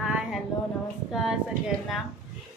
Hi hello नमस्कार सगळ्यांना.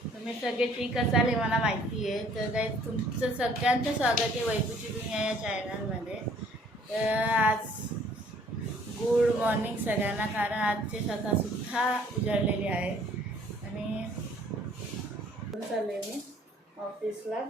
तुम्ही सगळे ठीक असाल हे मला माहिती आहे. तर काही तुमचं सगळ्यांचं स्वागत आहे वैभवची दुनिया या चॅनलमध्ये. तर आज गुड मॉर्निंग सगळ्यांना, कारण आजचे सकाळसुद्धा उजाडलेली आहे आणि चालले मी ऑफिसला.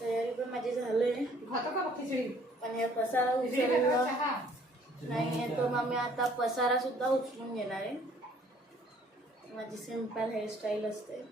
तयारी पण माझी झाली आहे. पण हे पसारा उचलला नाही आहे तो मग मी आता पसारा सुद्धा उचलून घेणार आहे. माझी सिंपल हेअरस्टाईल असते,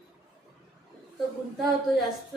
तो गुंता होतो जास्त,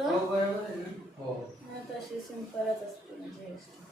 तशी सिंपलच असते माझी हेअरस्टाईल.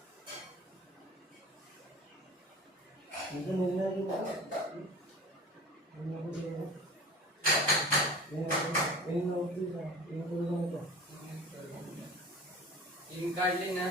काढली ना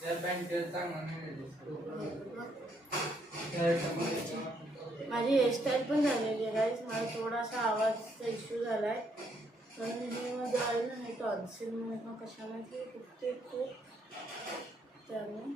त्या पॅन्टवर माझी हेअरस्टाईल पण झालेली आहे गाईस. मला थोडासा आवाजचा इश्यू झाला आहे, पण मी जायला नाही टॉन्सिल म्हणून कशामध्ये दुखते खूप, त्यामुळे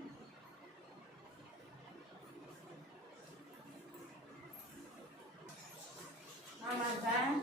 हा माझा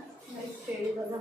शेळी बघा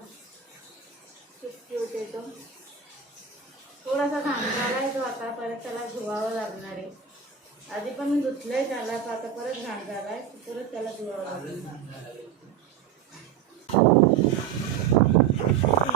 सुट्टी होते. तो थोडासा घाम झाला आहे, तो आता परत त्याला धुवावं लागणार आहे. आधी पण मी धुतलंय त्याला, आता परत घाण झाला आहे, परत त्याला धुवावं लागणार.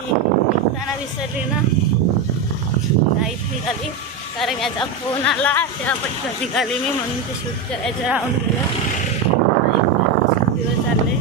निघताना विसरली ना, काहीच निघाली, कारण याचा फोन आला तेव्हा पटकन निघाली मी, म्हणून ते शूट करायचं राहून गेलं. दिवस चालले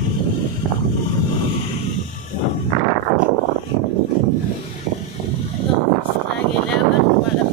गेल्यावर मला.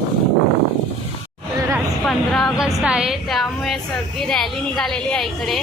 तर आज 15 ऑगस्ट आहे, त्यामुळे सगळी रॅली निघालेली आहे इकडे.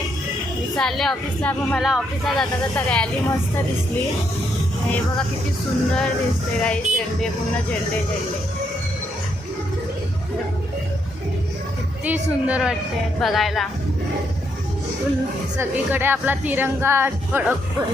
मी चालले ऑफिसला, पण मला ऑफिसला जाता जाता रॅली मस्त दिसली. हे बघा किती सुंदर दिसते काही झेंडे, पूर्ण झेंडे झेंडे, किती सुंदर वाटते बघायला. सगळीकडे आपला तिरंगा फडकतोय.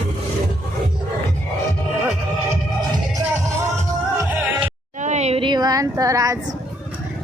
एव्हरीवन, तर आज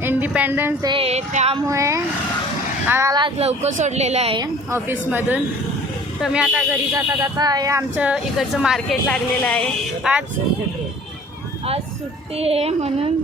इंडिपेंडन्स डे आहे, त्यामुळे आम्हाला आज लवकर सोडलेलं आहे ऑफिसमधून. तर मी आता घरी जाता जाता आहे, आमचं इकडचं मार्केट लागलेलं आहे. आज सुट्टी आहे, म्हणून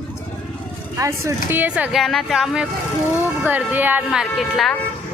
आज सुट्टी आहे सगळ्यांना, त्यामुळे खूप गर्दी आहे आज मार्केटला.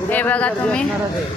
हे बघा तुम्ही.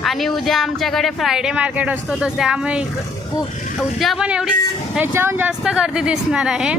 आणि उद्या आमच्याकडे फ्रायडे मार्केट असतो, तर त्यामुळे खूप उद्या पण एवढी ह्याच्याहून जास्त गर्दी दिसणार आहे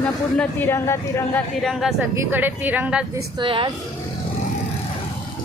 ना. पूर्ण तिरंगा तिरंगा तिरंगा, सगळीकडे तिरंगाच दिसतोय आज.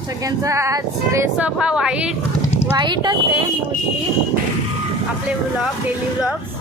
सगळ्यांचा आज ड्रेसअप हा व्हाईटच आहे मोस्टली. आपले व्लॉग, डेली व्लॉग्स.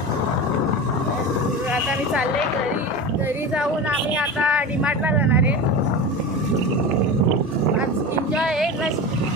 आता मी चालले घरी जाऊन आम्ही आता डीमार्टला जाणार आहे. आज एन्जॉय आहे.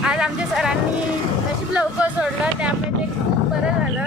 आज आमच्या सरांनी नशीब लवकर सोडलं, त्यामुळे ते खूप बरं झालं.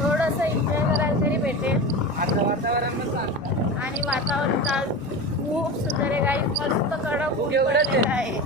थोडंसं एन्जॉय करायला तरी भेटेल. आणि वातावरण आज खूप सुंदर आहे काही, मस्त कडक उघडत आहे.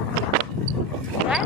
काय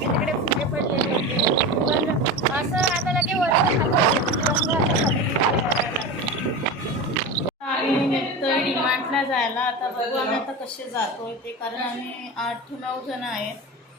तिकडे फुगे पडलेले होते, पण असं आता लगे आम्ही निघतोय डीमार्टला जायला. आता बघू आम्ही आता कसे जातोय ते, कारण आम्ही 8-9 जण आहेत.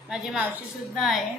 माझी मावशी सुद्धा आहे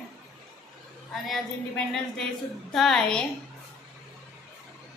आणि आज इंडिपेंडन्स डे सुद्धा आहे.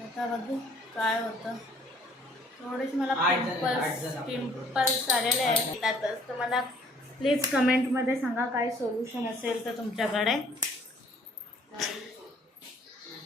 आता बघू काय होतं. थोडेसे मला पिंपल्स आलेले आहेत त्यातच, तर मला प्लीज कमेंटमध्ये सांगा काय सोल्युशन असेल तर तुमच्याकडे.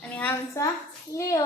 आणि हा आमचा लिओ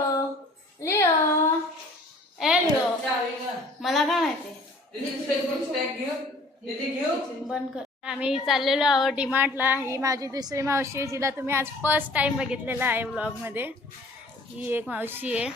मला काय माहिती बंद कर. आम्ही चाललेलो आहोत डीमार्टला. ही माझी दुसरी मावशी आहे, जिला तुम्ही आज फर्स्ट टाइम बघितलेला आहे व्लॉगमध्ये. ही एक मावशी आहे,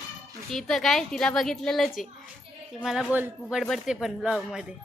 ती तर काय तिला बघितलेलंच आहे, ती मला बडबडते पण ब्लॉगमध्ये.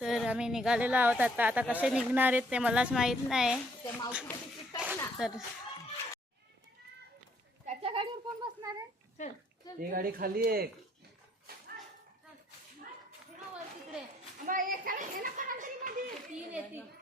तर आम्ही निघालेलो आहोत आता कसे निघणार आहेत ते मलाच माहीत नाही. तर त्याच्या गाडीवर कोण बसणार आहे? ती गाडी खाली आहे.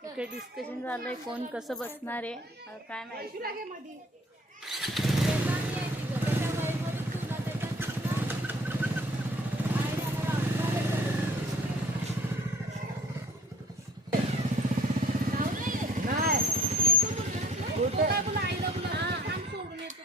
इकडे डिस्कशन झालंय कोण कसं बसणार आहे काय माहिती.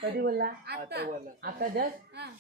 कधी बोलला आता जस्ट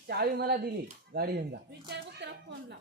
चावी मला दिली गाडी घेऊन जा. विचार बघ त्याला फोन लाव.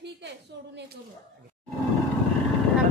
ठीक आहे सोडून ये करू.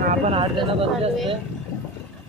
आपण 8 जण बसले असते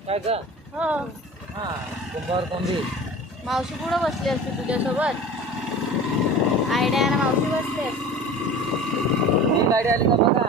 काय का. हो हा कुंभार कोंबी मावशी पुढं बसली असते तुझ्यासोबत. आयडिया ना मावशी बसले. ही गाडी आली का बघा.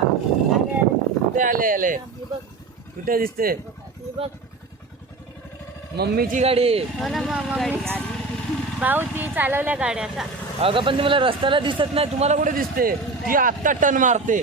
आले आले कुठे आले आले हे बघ कुठे दिसते. हे बघ. मम्मीची गाडी. हो ना मग भाऊ ती चालवल्या गाड्या आता. अगं पण ती मला रस्त्याला दिसत नाही. तुम्हाला कुठे दिसते. ती आत्ता टर्न मारते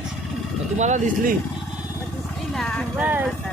तुम्हाला दिसली. बस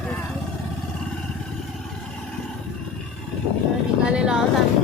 निघालेलो आहोत आम्ही.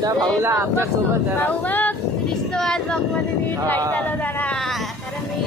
त्या भाऊला आमच्या सोबत भाऊ बघ दिसतो आज ब्लॉग मध्ये मी गाडी चालवताना. कारण मी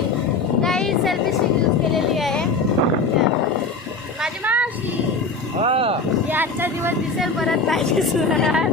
काही सेल्फी स्टिक यूज केलेली आहे. माझी मावशी ही आजचा दिवस दिसेल परत नाही दिसणार.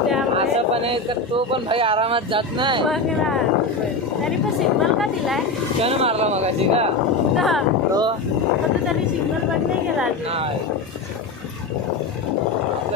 त्यामुळे असं पण आहे तर तो पण भाई आरामात जात नाही. बघ ना तरी पण सिग्नल का दिलाय. क्षण मारला मगाशी का तो फक्त त्यांनी सिग्नल बंद नाही केला अजून. नाही.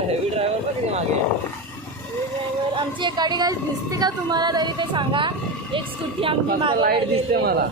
हेवी ड्रायव्हर पण तिथे मागे. ड्रायव्हर आमची एक गाडी काय दिसते का तुम्हाला तरी ते सांगा. एक स्कूटी आमची फक्त मागे लाईट दिसते मला.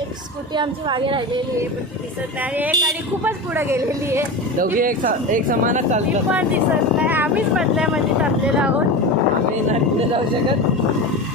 एक स्कूटी आमची मागे राहिलेली आहे पण ती दिसत नाही. आणि एक गाडी खूपच पुढे गेलेली आहे. दोघी एक समानच ती चालतात. पण दिसत नाही. आम्हीच बदल्यामध्ये चाललेलो आहोत आम्ही नाही पुढे जाऊ शकत.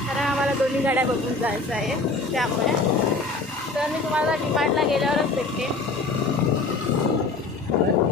कारण आम्हाला दोन्ही गाड्या बघून जायचं आहे. त्यामुळे तर मी तुम्हाला डिमांडला गेल्यावरच भेटते.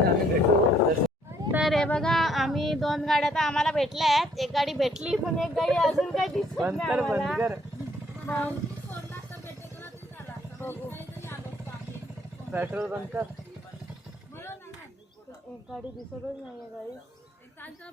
आम्ही भेटू. तर हे बघा आम्ही 2 गाड्या तर आम्हाला भेटल्या आहेत. एक गाडी भेटली पण एक गाडी अजून काही दिसत बंद नाही कर बंद आम्हाला. कर. मग पेट्रोल बंद कर. एक गाडी दिसतच नाही आहे गाडी.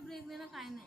ब्रेक देणं काय नाही.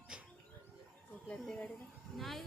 कुठल्या ते गाडी नाही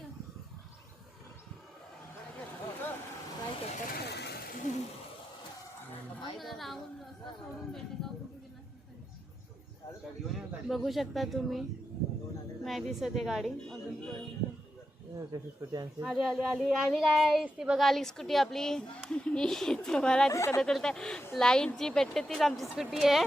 काय करतात. राहून रस्ता सोडून भेटेगाव कुठे गेला असेल. बघू शकता तुम्ही नाही दिसत आहे गाडी अजून. आली आली आली आली काय ती बघा आली स्कूटी आपली. तुम्हाला तिथं कळतं लाईट जी भेटते तीच आमची स्कूटी आहे.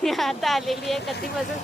ती आता आलेली आहे कधीपासून.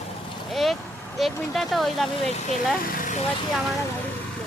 एक मिनटात होईल आम्ही वेट केला तेव्हा ती आम्हाला गाडी दिसली.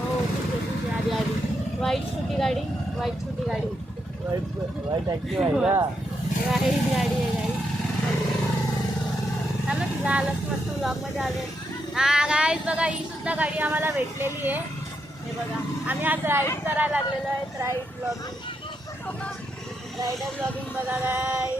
हो ठीक आहे आली आली. व्हाईट स्कूटी गाडी. व्हाईट स्कूटी गाडी. वाईट ऍक्टिव्ह आहे का. व्हाईट गाडी आहे गाडी. चाललं तिला आलं मस्त ब्लॉगमध्ये आले. हा गाईज बघा ही सुद्धा गाडी आम्हाला भेटलेली आहे. हे बघा आम्ही आज राईड करायला लागलेलो आहे. राईड ब्लॉगिंग रायडर ब्लॉगिंग बघा गाय.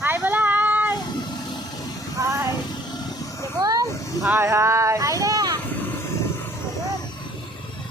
हाय बोला हाय हाय बोल हाय हाय. आयडिया.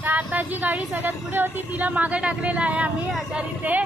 तर आता जी गाडी सगळ्यात पुढे होती तिला मागे टाकलेलं आहे आम्ही अशा रीते.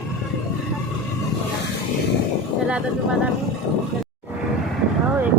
चला आता तुम्हाला मी हो एक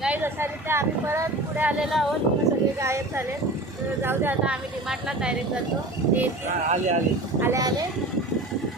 गाईज अशा रीते आम्ही परत पुढे आलेलो आहोत. सगळे गायब झाले. तर जाऊ दे आता आम्ही डिमार्टला डायरेक्ट जातो. ते आले आले आले आले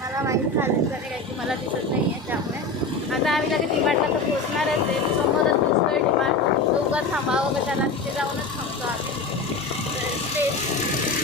मला माहीत झालं झाले काय की मला दिसत नाही आहे. त्यामुळे आता आम्ही कधी डिमार्टला तर पोचणारच आहे. समोरच दिसतो आहे डिमार्ट. तो उगाच थांबावं का त्याला तिथे जाऊनच थांबतो आम्ही. ते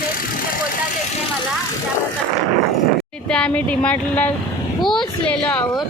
तिथे बोलताच येत नाही मला. त्यामुळे तिथे आम्ही डिमार्टला पोचलेलो आहोत.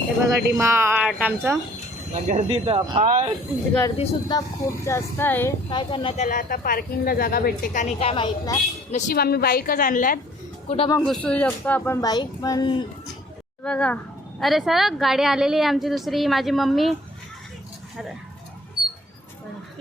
हे बघा डिमार्ट आमचं. गर्दी तर फार. गर्दीसुद्धा खूप जास्त आहे. काय करणार त्याला आता पार्किंगला जागा भेटते का नाही काय माहीत नाही. नशीब आम्ही बाईकच आणल्यात. कुठं पण घुसू शकतो आपण बाईक. पण बघा अरे सर गाडी आलेली आहे आमची दुसरी. माझी मम्मी अरे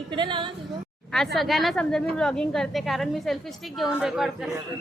इकडे लावा तुझं. आज सगळ्यांना समजा मी ब्लॉगिंग करते कारण मी सेल्फी स्टिक घेऊन रेकॉर्ड करते.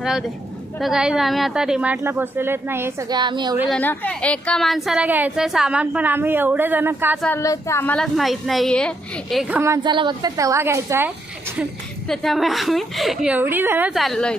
राहू दे. तर गाईज आम्ही आता डिमार्टला पोचलेले आहेत ना. हे सगळे आम्ही एवढे जण एका माणसाला घ्यायचं आहे सामान. पण आम्ही एवढे जण का चाललो आहे ते आम्हालाच माहीत नाही आहे. एका माणसाला फक्त तवा घ्यायचा आहे. त्याच्यामुळे आम्ही एवढी जणं चाललो आहे.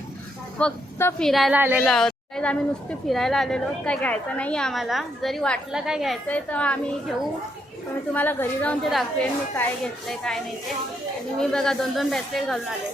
फक्त फिरायला आलेलो आहोत. गाईज आम्ही नुसते फिरायला आलेलो आहोत. काय घ्यायचं नाही आहे आम्हाला. जरी वाटलं काय घ्यायचं आहे तर आम्ही घेऊ. तर मी तुम्हाला घरी जाऊन ते दाखवेन मी काय घेतलं आहे काय नाही ते. आणि मी बघा 2-2 ब्रेसलेट घालून आले.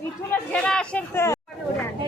इथूनच घेणार असेल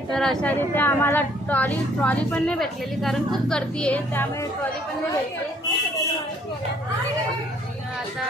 तर अशा रीते आम्हाला ट्रॉली पण नाही भेटलेली कारण खूप गर्दी आहे. त्यामुळे ट्रॉली पण नाही भेटली. आता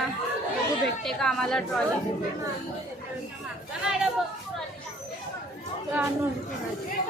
बघू भेटते का आम्हाला ट्रॉली.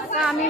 आता आम्ही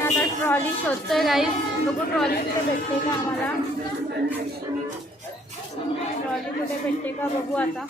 आता ट्रॉली शोधतोय गाईस. बघू ट्रॉली कुठे भेटते का आम्हाला. ट्रॉली कुठे भेटते का बघू आता.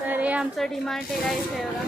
तर हे आमचं डिमार्ट आहे गाईस. हे बघा,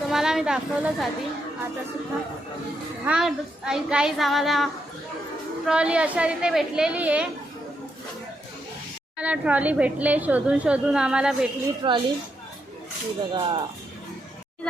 तुम्हाला मी दाखवलंच आधी. आता सुद्धा हां गाईस आम्हाला ट्रॉली अशा रीते भेटलेली आहे. आम्हाला ट्रॉली भेटले, शोधून शोधून आम्हाला भेटली ट्रॉली. ही बघा,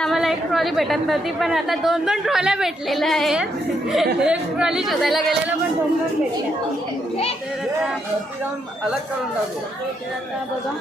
आम्हाला एक ट्रॉली भेटत नव्हती पण आता 2-2 ट्रॉल्या भेटलेल्या आहेत. एक ट्रॉली शोधायला गेलेलं पण 2-2 भेटल्या. तर आता बघा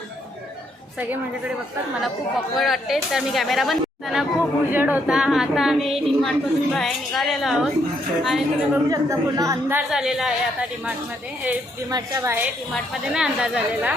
सगळे माझ्याकडे बघतात. मला खूप ऑकवर्ड वाटते तर मी कॅमेरा बंद करताना खूप उजेड होता. आता आम्ही डीमार्टपासून बाहेर निघालेलो आहोत आणि तुम्ही बघू शकता पूर्ण अंधार झालेला आहे आता डीमार्टमध्ये. डीमार्टच्या बाहेर, डीमार्टमध्ये नाही अंधार झालेला,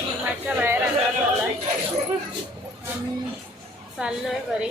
डीमार्टच्या बाहेर अंधार झाला आहे. आम्ही चाललो आहे घरी.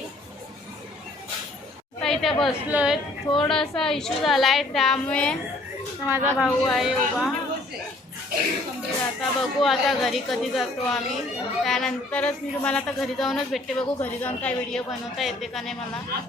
आता इथे बसलो आहे. थोडासा इश्यू झाला आहे त्यामुळे माझा भाऊ आहे उभा. तर आता बघू आता घरी कधी जातो आम्ही. त्यानंतरच मी तुम्हाला आता घरी जाऊनच भेटते. बघू घरी जाऊन काय व्हिडिओ बनवता येते का नाही मला. आता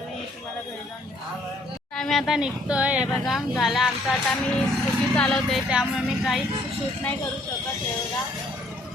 मी तुम्हाला घरी जाऊन भेटते. आम्ही आता निघतो आहे. हे बघा झाला आमचं. आता मी स्कूटी चालवते त्यामुळे मी काहीच शूट नाही करू शकत हे बघा.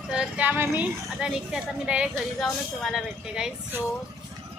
तर त्यामुळे मी आता निघते. आता मी डायरेक्ट घरी जाऊनच तुम्हाला भेटते गाईज. सो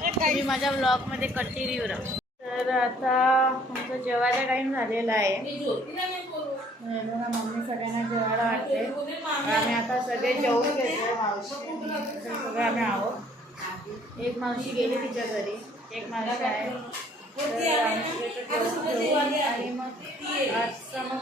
तुम्ही माझ्या ब्लॉगमध्ये कंटिन्यू राहा. तर आता आमचं जेवायचा टाईम झालेला आहे. बघा मम्मी सगळ्यांना जेवायला वाटते. आम्ही आता सगळे जेवून घेतो. मावशी सगळे आम्ही आहोत. एक मावशी गेली तिच्या घरी, एक मावशी आहे. आणि मग आजचा मग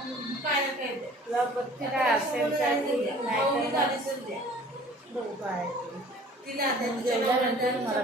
ब्लॉग बघते काय असेल काय नाही तर बघू काय जेवल्यानंतर मला